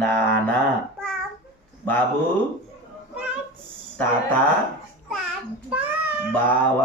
నాన్న, బాబు, తాత, బావ,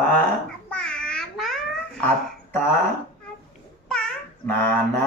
అత్త, నాన్న,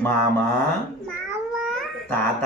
మామ, తాత,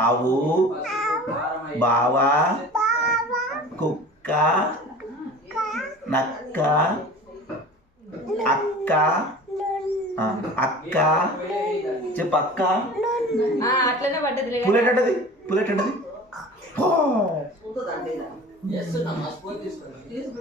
ఆవు, బావ, కుక్క, నక్క, అక్క, అక్క, చెప్పు అక్క. అట్లనే పడ్డది. పులెటది పులెటది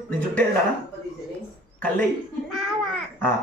నీ చుట్టేది నాన్న. కల్లె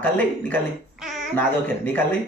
కల్లె నీ కల్లె నాది ఓకే. నీ కల్లె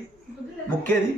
ముక్కేది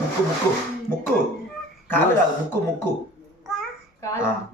ముక్కు ముక్కు ముక్కు కాలు కాదు ముక్కు ముక్కు.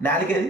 నాలుగేది